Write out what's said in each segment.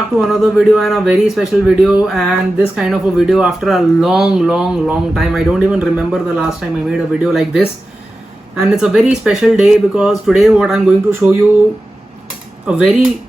back to another video and a very special video, and this kind of a video after a long time. I don't even remember the last time I made a video like this, and it's a very special day because today what I'm going to show you a very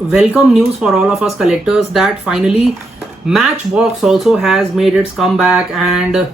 welcome news for all of us collectors, that finally Matchbox also has made its comeback and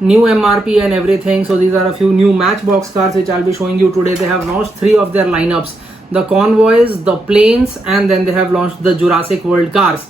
new MRP and everything. So these are a few new Matchbox cars which I'll be showing you today. They have launched 3 of their lineups: the convoys, the planes, and then they have launched the Jurassic World cars.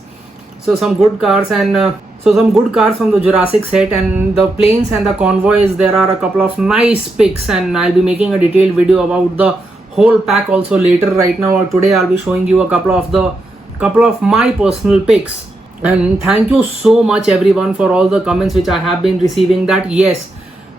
So some good cars and some good cars from the Jurassic set, and the planes and the convoys, there are a couple of nice picks, and I'll be making a detailed video about the whole pack also later. Right now or today I'll be showing you a couple of my personal picks. And thank you so much everyone for all the comments which I have been receiving, that yes,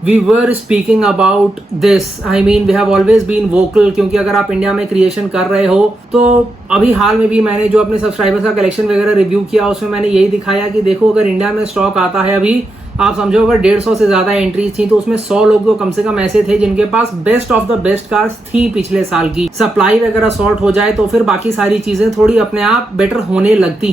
we were speaking about this. I mean, we have always been vocal, क्योंकि अगर आप India में creation कर रहे हो तो अभी हाल में भी मैंने जो अपने सब्सक्राइबर्स का कलेक्शन वगैरह रिव्यू किया उसमें मैंने यही दिखाया कि देखो, अगर इंडिया में स्टॉक आता है, अभी आप समझो अगर 150 से ज्यादा एंट्रीज थी तो उसमें 100 लोग तो कम से कम ऐसे थे जिनके पास best of the best cars थी पिछले साल की. सप्लाई वगैरह सॉर्ट हो जाए तो फिर बाकी सारी चीजें थोड़ी अपने आप बेटर होने लगती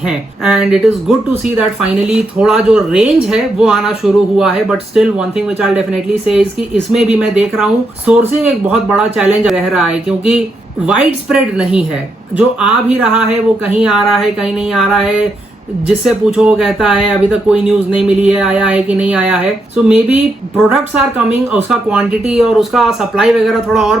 हैं. And it is good to see that finally थोड़ा जो रेंज है वो आना शुरू हुआ है. But still one thing which I definitely say is कि इसमें भी मैं देख रहा हूँ सोर्सिंग एक बहुत बड़ा चैलेंज रह रहा है, क्योंकि वाइड स्प्रेड नहीं है. जो आ भी रहा है वो कहीं आ रहा है, कहीं नहीं आ रहा है. जिससे पूछो वो कहता है अभी तक कोई न्यूज नहीं मिली है, आया है कि नहीं आया है. So may be products are coming, उसका क्वांटिटी और उसका सप्लाई वगैरह थोड़ा और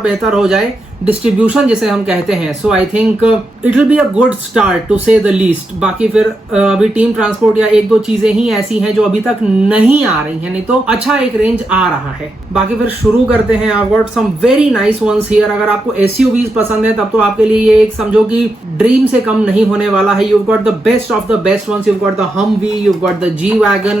बेहतर हो जाए, डिस्ट्रीब्यूशन जिसे हम कहते हैं. So I think it will be a good start to say the least. बाकी फिर अभी टीम ट्रांसपोर्ट या 1-2 चीजें ही ऐसी हैं जो अभी तक नहीं आ रही हैं, नहीं तो अच्छा एक रेंज आ रहा है. बाकी फिर शुरू करते हैं. I got some very nice ones here. अगर आपको एसयूवीज पसंद है तब तो आपके लिए ये एक समझो कि ड्रीम से कम नहीं होने वाला है. You got the best of the best ones. You've got the Humvee, you've got the Jeep wagon,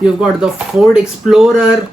you've got the Ford Explorer,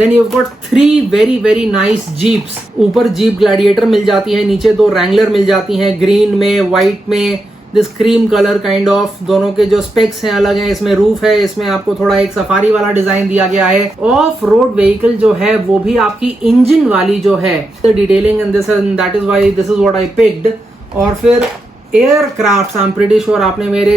then you've got 3 very nice Jeeps. ऊपर Jeep Gladiator मिल जाती है, नीचे 2 Wrangler मिल जाती हैं, green में, white में, this cream colour kind of. दोनों के जो स्पेक्स हैं अलग हैं. इसमें रूफ है, इसमें आपको थोड़ा एक सफारी वाला डिजाइन दिया गया है. ऑफ रोड व्हीकल जो है वो भी आपकी इंजन वाली जो है, the detailing and this and that is why this is what I picked. और फिर aircraft, I am pretty sure आपने मेरे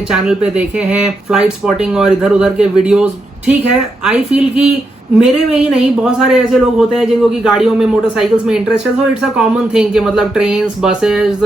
चैनल पे देखे हैं फ्लाइट स्पॉटिंग और इधर उधर के वीडियोस. ठीक है, आई फील कि मेरे में ही नहीं, बहुत सारे ऐसे लोग होते हैं जिनको की गाड़ियों में, मोटरसाइकिल्स में इंटरेस्ट है. So it's a common thing कि मतलब ट्रेन्स, बसेस,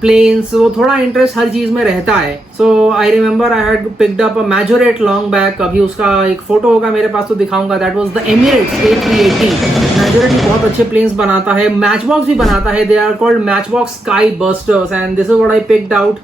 प्लेन्स, वो थोड़ा इंटरेस्ट हर चीज में रहता है. So I remember I had picked up a majorette long back. अभी उसका एक फोटो होगा मेरे पास तो दिखाऊंगा. That was the Emirates A380. Majorette भी बहुत अच्छे प्लेन्स बनाता है, मैचबॉक्स भी बनाता है. They are called Matchbox Sky Busters and this is what I picked out.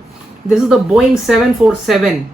This is the Boeing 747.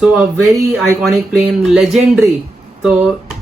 So a very iconic plane, legendary. So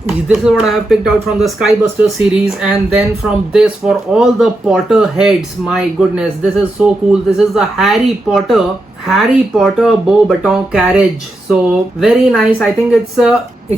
this is what I have picked out from the Skybuster series, and then from this for all the Potter heads. My goodness, this is so cool. This is the Harry Potter bow baton carriage. So very nice. I think it's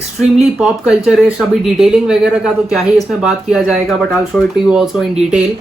extremely pop culture-ish. अभी detailing वगैरह का तो क्या ही इसमें बात किया जाएगा, but I'll show it to you also in detail.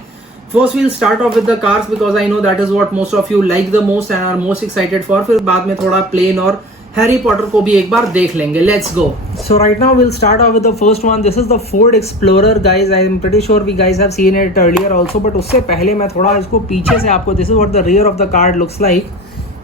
First we'll start off with the cars because I know that is what most of you like the most and are most excited for. फिर बाद में थोड़ा plane और Harry Potter को भी एक बार देख लेंगे. Let's go. So right now will start off with the first one. This is the Ford Explorer guys. I am pretty sure we guys have seen it earlier also, but उससे पहले मैं थोड़ा इसको पीछे से आपको, this is what the rear of the card looks like.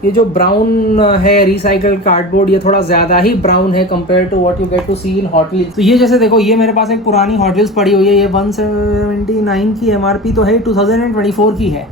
ये जो ब्राउन है रिसाइकल्ड कार्डबोर्ड, ये थोड़ा ज्यादा ही ब्राउन है compare to what you get to C in Hot Wheels. तो ये जैसे देखो, ये मेरे पास एक पुरानी हॉट व्हील्स पड़ी हुई है. ये 179 की MRP तो है, 2024 की है.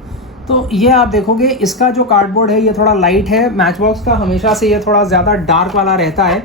तो ये आप देखोगे इसका जो कार्डबोर्ड है ये थोड़ा लाइट है. मैचबॉक्स का हमेशा से ये थोड़ा ज़्यादा डार्क वाला रहता है.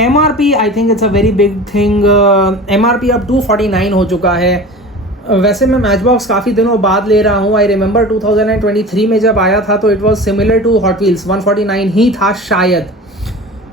MRP I think it's a very big thing. MRP अब 249 हो चुका है. वैसे मैं मैचबॉक्स काफ़ी दिनों बाद ले रहा हूँ. आई रिमेंबर 2023 में जब आया था तो it was similar to Hot Wheels. 149 ही था शायद.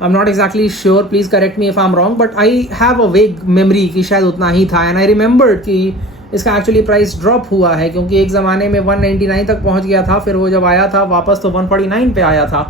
I am not exactly sure, please correct me if I am wrong, but I have a vague memory कि शायद उतना ही था. एंड आई रिमेंबर कि इसका एक्चुअली प्राइस ड्रॉप हुआ है, क्योंकि एक ज़माने में 199 तक पहुंच गया था. फिर वो जब आया था वापस तो 149 पे आया था.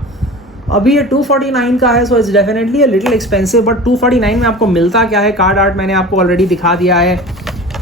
अभी ये 249 का है. So it's definitely a little expensive, but 249 में आपको मिलता क्या है? कार्ड आर्ट मैंने आपको ऑलरेडी दिखा दिया है.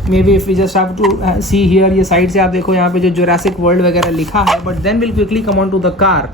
Maybe if we just have to see here, ये साइड से आप देखो यहाँ पे जो जुरासिक वर्ल्ड वगैरह लिखा है. But then will quickly come on to the car.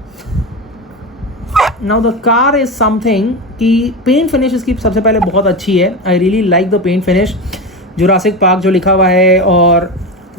Now the car is something कि पेंट फिनिश इसकी सबसे पहले बहुत अच्छी है. I really like the paint finish. Jurassic Park जो लिखा हुआ है और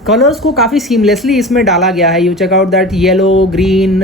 कलर्स को काफ़ी सीमलेसली इसमें डाला गया है. You check out that yellow, green,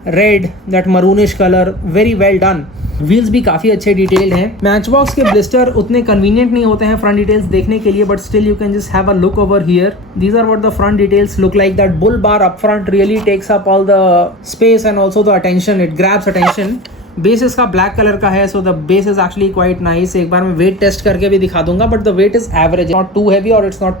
red, that maroonish colour, very well done. Wheels भी काफ़ी अच्छे डिटेल्ड हैं। मैचबॉक्स के ब्लिस्टर उतने कन्वीनियंट नहीं होते हैं फ्रंट डिटेल्स देखने के लिए, but still you can just have a look over here. These are what the front details look like. That bull bar up front really takes up all the space and also the attention, it grabs attention. Base इसका black colour का है, so the base is actually quite nice. एक बार मैं weight test करके भी दिखा दूंगा, but the weight is average, not too heavy और it's not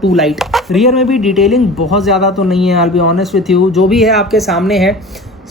too light. Rear में भी डिटेलिंग बहुत ज़्यादा तो नहीं है, I will be honest with you, जो भी है आपके सामने है।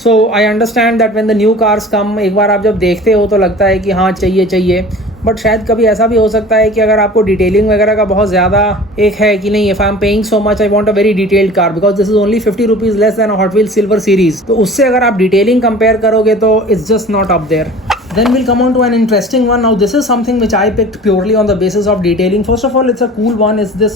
So I understand that when the new cars come, एक बार आप जब देखते हो तो लगता है कि हाँ चाहिए, बट शायद कभी ऐसा भी हो सकता है कि अगर आपको डिटेलिंग वगैरह का बहुत ज़्यादा एक है कि नहीं, if I am paying so much I want a very detailed car because this is only 50 rupees less than Hot Wheels Silver Series, तो उससे अगर आप डिटेलिंग कंपेयर करोगे तो it's just not up there. Then we'll come on to an interesting one. Now this is something which I picked purely on the basis of detailing. First of all, it's a cool one. It's this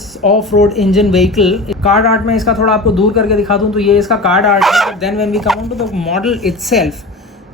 off-road engine vehicle. Card art में इसका थोड़ा आपको दूर करके दिखा दूँ तो ये इसका card art है. But then when we come on to the model itself,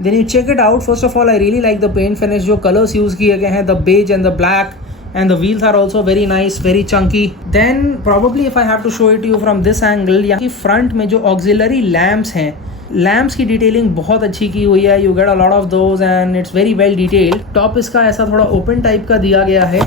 then you check it out. First of all, I really like the paint finish. जो colors use किए गए हैं, the beige and the black. And the wheels are also very nice, very chunky. Then probably if I have to show it to you from this angle, यहाँ front में जो auxiliary lamps हैं, lamps की detailing बहुत अच्छी की हुई है। You get a lot of those and it's very well detailed. Top इसका ऐसा थोड़ा ओपन टाइप का दिया गया है।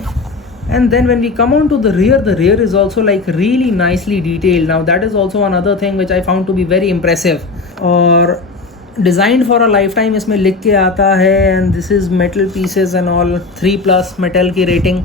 And then when we come on to the rear is also like really nicely detailed. Now that is also another thing which I found to be very impressive. और designed for a lifetime इसमें लिख के आता है and this is metal pieces and all, 3+ metal की rating.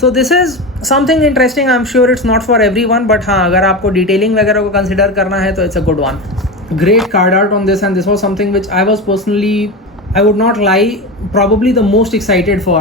So this is something interesting. I am sure it's not for everyone, but हाँ अगर आपको डिटेलिंग वगैरह को कंसिडर करना है तो it's a good one. Great card art on this, and this was something which I was personally, I would not lie, probably the most excited for,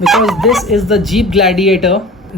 because this is the Jeep Gladiator.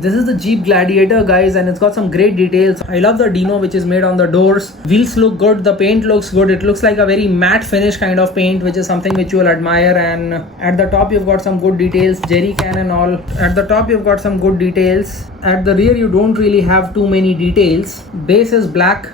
This is the Jeep Gladiator, guys, and it's got some great details. I love the Dino which is made on the doors. Wheels look good, the paint looks good. It looks like a very matte finish kind of paint, which is something which you will admire. And at the top you've got some good details, jerry can and all. At the top you've got some good details. At the rear you don't really have too many details. Base is black.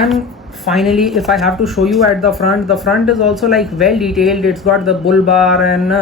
And finally, if I have to show you at the front is also like well detailed. It's got the bull bar and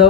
the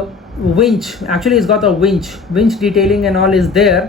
winch. Actually it's got the winch detailing and all is there,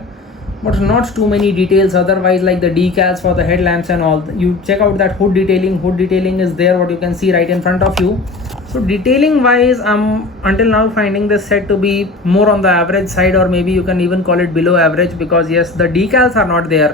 but not too many details otherwise, like the decals for the headlamps and all. You check out that hood detailing is there, what you can see right in front of you. So detailing wise, I'm until now finding this set to be more on the average side, or maybe you can even call it below average, because yes, the decals are not there,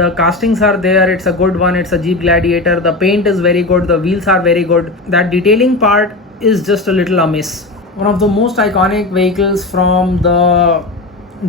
the castings are there. It's a good one. It's a Jeep Gladiator. The paint is very good, the wheels are very good. That detailing part is just a little amiss. One of the most iconic vehicles from the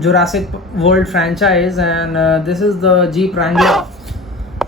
Jurassic World franchise, and this is the Jeep Wrangler.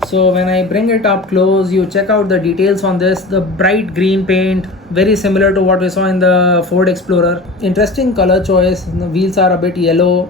So when I bring it up close, you check out the details on this. The bright green paint, very similar to what we saw in the Ford Explorer. Interesting color choice. The wheels are a bit yellow.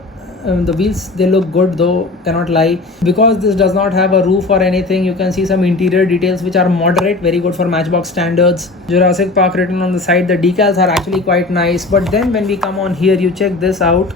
The wheels, they look good though, cannot lie. Because this does not have a roof or anything, you can see some interior details which are moderate, very good for Matchbox standards. Jurassic Park written on the side. The decals are actually quite nice. But then when we come on here, you check this out.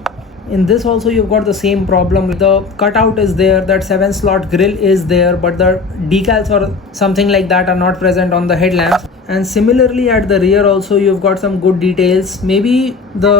In this also you've got the same problem. The cutout is there, that 7-slot grill is there, but the decals or something like that are not present on the headlamps. And similarly at the rear also you've got some good details. Maybe the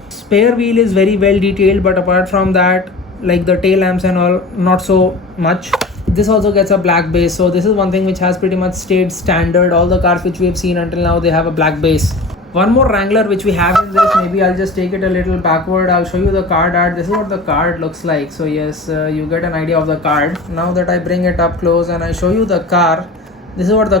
spare wheel is very well detailed, but apart from that, like the tail lamps and all, not so much. This also gets a black base, so this is one thing which has pretty much stayed standard. All the cars which we have seen until now, they have a black base. One more Wrangler which we have in this, maybe I'll just take it a little backward. I'll show you the card art. This is what the card looks like. So yes, you get an idea of the card. Now that I bring it up close and I show you the car, this is what the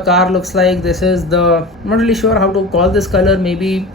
car looks like. This is the, I'm not really sure how to call this color, maybe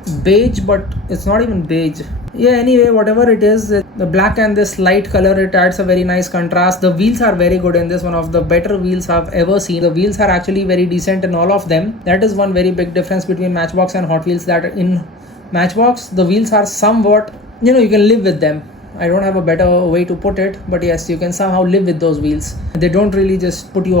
beige, but it's not even beige. Yeah, anyway, whatever it is, the black and this light color, it adds a very nice contrast. The wheels are very good in this, one of the better wheels I've ever seen. The wheels are actually very decent in all of them. That is one very big difference between Matchbox and Hot Wheels, that in Matchbox the wheels are somewhat, you can live with them. I don't have a better way to put it, but yes, you can somehow live with those wheels. They don't really just put you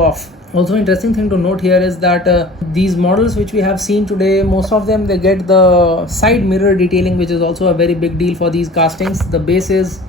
off. Also, interesting thing to note here is that these models which we have seen today, most of them, they get the side mirror detailing, which is also a very big deal for these castings. The base is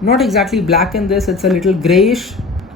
not exactly black in this, it's a little grayish.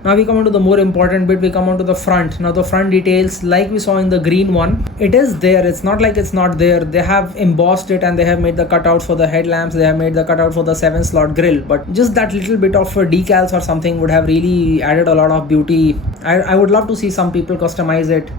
Now we come on to the more important bit. We come on to the front. Now the front details, like we saw in the green one, it is there. It's not like it's not there. They have embossed it and they have made the cutouts for the headlamps. They have made the cutout for the 7-slot grill. But just that little bit of decals or something would have really added a lot of beauty. I would love to see some people customize it.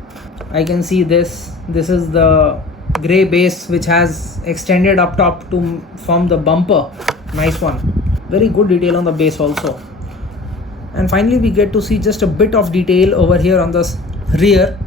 I can see this. This is the gray base which has extended up top to form the bumper. Nice one. Very good detail on the base also. And finally we get to see just a bit of detail over here on the rear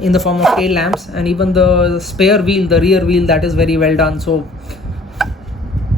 in the form of tail lamps, and even the spare wheel, the rear wheel, that is very well done. So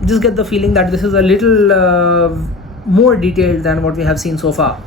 just get the feeling that this is a little more detailed than what we have seen so far.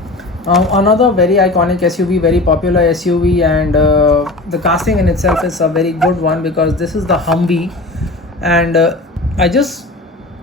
Another very iconic SUV, very popular SUV, and the casting in itself is a very good one because this is the Humvee, and I just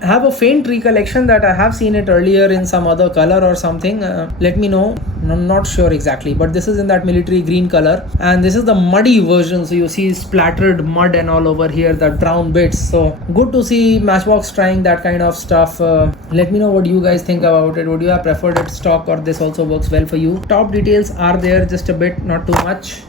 have a faint recollection that I have seen it earlier in some other color or something. Let me know. I'm not sure exactly, but this is in that military green color, and this is the muddy version, so you see splattered mud and all over here, that brown bits. So good to see Matchbox trying that kind of stuff. Let me know what you guys think about it. Would you have preferred it stock, or this also works well for you? Top details are there, just a bit, not too much.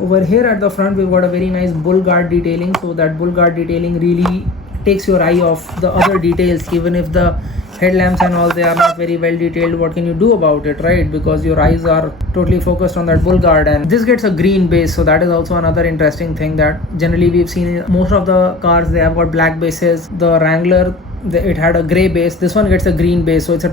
Over here at the front we've got a very nice bull guard detailing, so that bull guard detailing really takes your eye off the other details. Even if the headlamps and all, they are not very well detailed, what can you do about it, right? Because your eyes are totally focused on that bull guard. And this gets a green base, so that is also another interesting thing that generally we've seen in most of the cars. They have got black bases. The Wrangler, it had a gray base. This one gets a green base, so it's a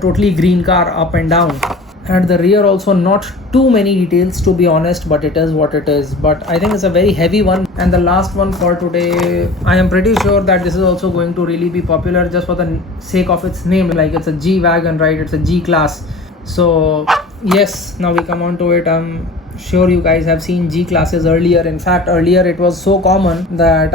totally green car up and down. At the rear also, not too many details to be honest, but it is what it is. But I think it's a very heavy one. And the last one for today, I am pretty sure that this is also going to really be popular just for the sake of its name. Like, it's a G wagon, right? It's a G class. So yes, now we come on to it. I'm sure you guys have seen G classes earlier. In fact, earlier it was so common that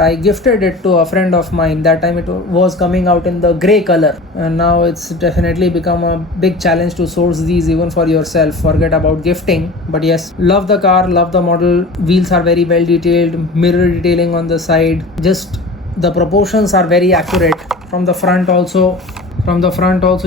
I gifted it to a friend of mine. That time it was coming out in the gray color, and now it's definitely become a big challenge to source these even for yourself. Forget about gifting. But yes, love the car, love the model. Wheels are very well detailed, mirror detailing on the side, just the proportions are very accurate. From the front also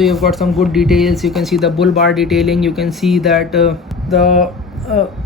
you've got some good details. You can see the bull bar detailing. You can see that the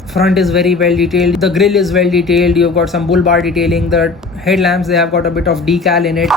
front is very well detailed. The grille is well detailed. You've got some bull bar detailing. The headlamps, they have got a bit of decal in it.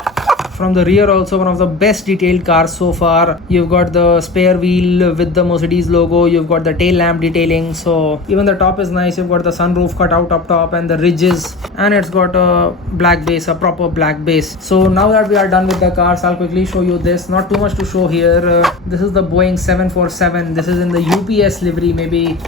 From the rear also, one of the best detailed cars so far. You've got the spare wheel with the Mercedes logo. You've got the tail lamp detailing. So even the top is nice. You've got the sunroof cut out up top and the ridges, and it's got a black base, a proper black base. So now that we are done with the cars, I'll quickly show you this. Not too much to show here. This is the Boeing 747. This is in the UPS livery. Maybe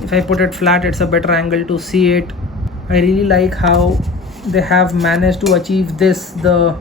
if I put it flat, it's a better angle to see it. I really like how they have managed to achieve this. The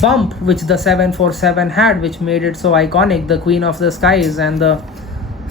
bump which the 747 had, which made it so iconic, the queen of the skies, and the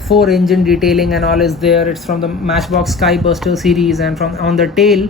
4-engine detailing and all is there. It's from the Matchbox Skybuster series, and from on the tail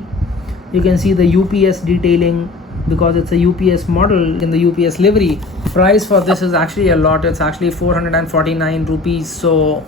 you can see the UPS detailing because it's a UPS model in the UPS livery. Price for this is actually a lot. It's actually 449 rupees. So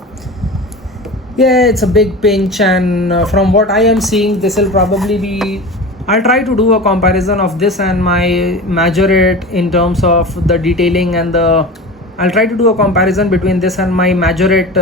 yeah, it's a big pinch, and from what I am seeing, this will probably be, I'll try to do a comparison of this and my Majorette in terms of the detailing, and I'll try to do a comparison between this and my Majorette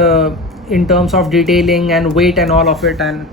in terms of detailing and weight and all of it. And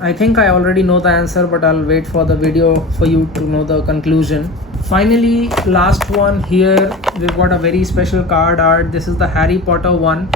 I think I already know the answer, but I'll wait for the video for you to know the conclusion. Finally, last one here, we've got a very special card art. This is the Harry Potter one.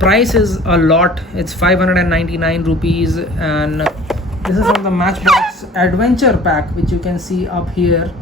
Price is a lot. It's 599 rupees, and this is from the Matchbox Adventure Pack, which you can see up here.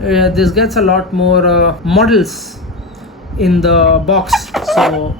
This gets a lot more models in the box, so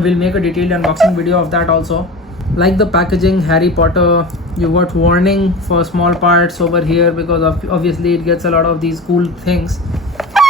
we'll make a detailed unboxing video of that also. Like the packaging, Harry Potter, you got warning for small parts over here because obviously it gets a lot of these cool things.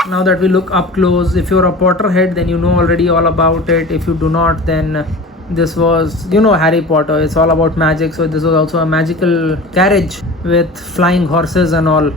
Now that we look up close, if you're a Potterhead, then you know already all about it. If you do not, then this was, Harry Potter, it's all about magic. So this was also a magical carriage with flying horses and all.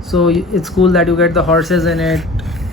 So it's cool that you get the horses in it.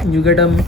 You get a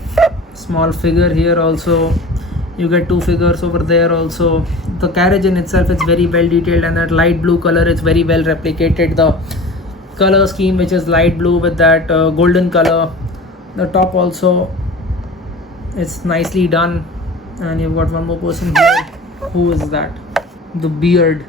small figure here also. You get 2 figures over there also. The carriage in itself is very well detailed, and that light blue color is very well replicated. The color scheme, which is light blue with that golden color. The top also, it's nicely done. And you've got one more person here. Who is that? The beard.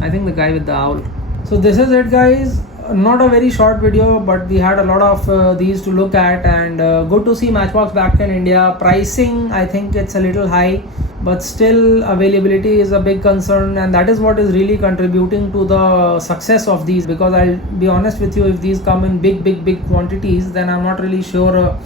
I think the guy with the owl. So this is it, guys. Not a very short video, but we had a lot of these to look at, and good to see Matchbox back in India. Pricing, I think it's a little high, but still availability is a big concern, and that is what is really contributing to the success of these. Because I'll be honest with you, if these come in big quantities, then I'm not really sure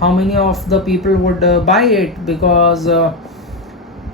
how many of the people would buy it, because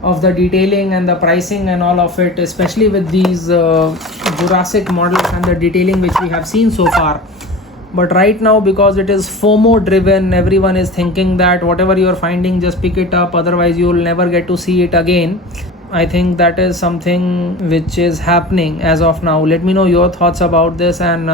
of the detailing and the pricing and all of it, especially with these Jurassic models and the detailing which we have seen so far. But right now, because it is FOMO driven, everyone is thinking that whatever you are finding, just pick it up, otherwise you will never get to see it again. I think that is something which is happening as of now. Let me know your thoughts about this, and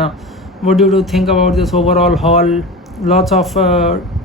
what do you think about this overall haul. Lots of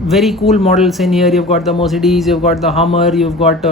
very cool models in here. You've got the Mercedes, you've got the Hummer, you've got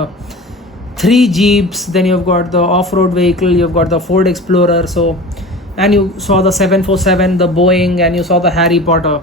3 Jeeps, then you've got the off-road vehicle, you've got the Ford Explorer, and you saw the 747, the Boeing, and you saw the Harry Potter.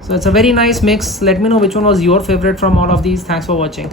So it's a very nice mix. Let me know which one was your favorite from all of these. Thanks for watching.